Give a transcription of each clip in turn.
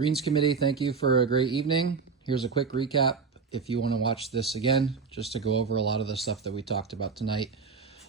Greens Committee, thank you for a great evening. Here's a quick recap if you want to watch this again, just to go over a lot of the stuff that we talked about tonight.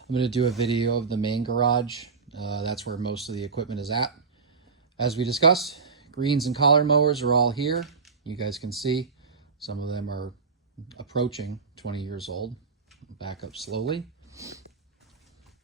I'm going to do a video of the main garage. That's where most of the equipment is at. As we discussed, greens and collar mowers are all here. You guys can see some of them are approaching 20 years old. Back up slowly.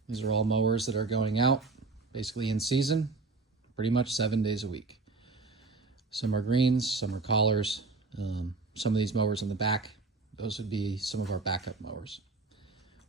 These are all mowers that are going out basically in season, pretty much 7 days a week. Some are greens, some are collars. Some of these mowers in the back, those would be some of our backup mowers.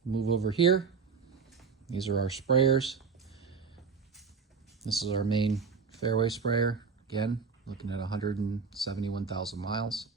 Move over here. These are our sprayers. This is our main fairway sprayer. Again, looking at 171,000 miles.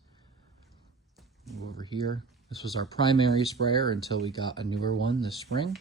Move over here. This was our primary sprayer until we got a newer one this spring.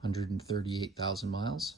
138,000 miles.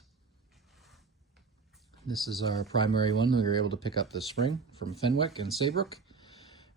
This is our primary one we were able to pick up this spring from Fenwick and Saybrook.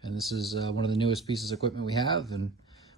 And this is one of the newest pieces of equipment we have, and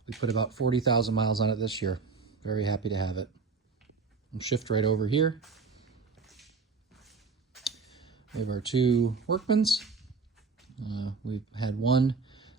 we put about 40,000 miles on it this year. Very happy to have it. We'll shift right over here. We have our two Workmans. We've had one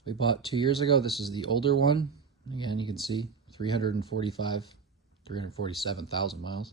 we bought 2 years ago. This is the older one. Again, you can see 347,000 miles.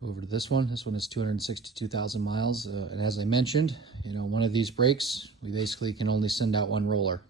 Over to this one. This one is 262,000 miles. And as I mentioned, one of these breaks, we basically can only send out one roller.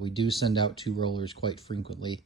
We do send out two rollers quite frequently,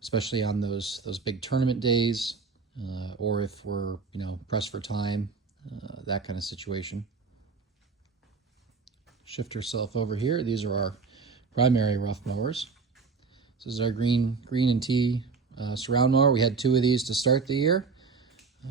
especially on those big tournament days, or if we're, pressed for time, that kind of situation. Shift yourself over here. These are our primary rough mowers. This is our green and tea surround mower. We had two of these to start the year.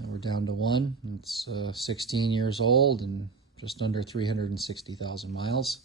We're down to one. It's 16 years old and just under 360,000 miles.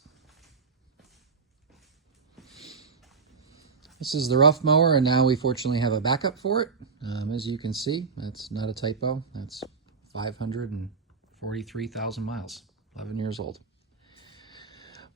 This is the rough mower, and now we fortunately have a backup for it. As you can see, that's not a typo. That's 543,000 miles, 11 years old.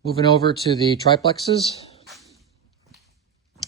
Moving over to the triplexes.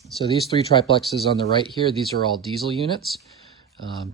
So these three triplexes on the right here, these are all diesel units.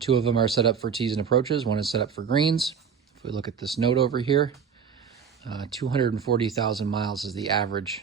Two of them are set up for tees and approaches. One is set up for greens. If we look at this note over here, 240,000 miles is the average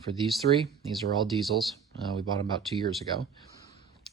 for these three. These are all diesels. We bought them about 2 years ago.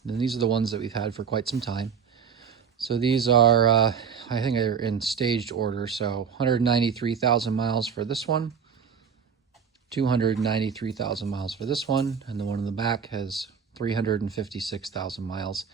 And then these are the ones that we've had for quite some time. So these are, I think they're in staged order. So 193,000 miles for this one, 293,000 miles for this one, and the one in the back has 356,000 miles.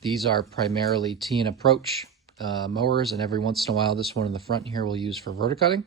These are primarily tee and approach mowers, and every once in a while this one in the front here we'll use for verticutting.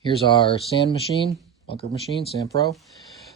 Here's our sand machine, bunker machine, Sand Pro.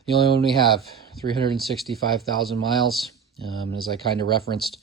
The only one we have, 365,000 miles. As I kind of referenced,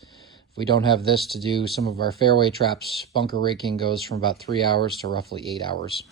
if we don't have this to do some of our fairway traps, bunker raking goes from about 3 hours to roughly 8 hours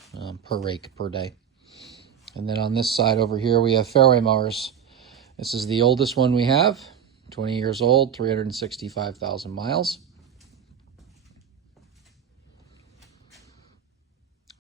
per rake per day. And then on this side over here we have fairway mowers. This is the oldest one we have. 20 years old, 365,000 miles.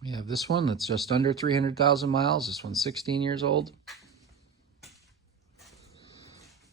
We have this one that's just under 300,000 miles. This one's 16 years old.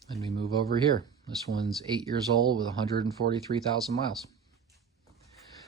And we move over here. This one's 8 years old with 143,000 miles.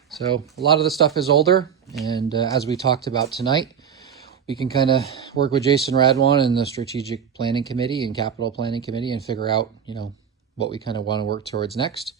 So a lot of the stuff is older, and as we talked about tonight, we can kind of work with Jason Radwan and the Strategic Planning Committee and Capital Planning Committee and figure out, what we kind of want to work towards next.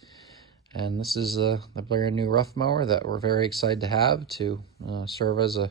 And this is the brand new rough mower that we're very excited to have to serve as a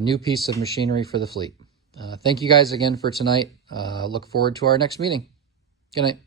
new piece of machinery for the fleet. Thank you guys again for tonight. Look forward to our next meeting. Good night.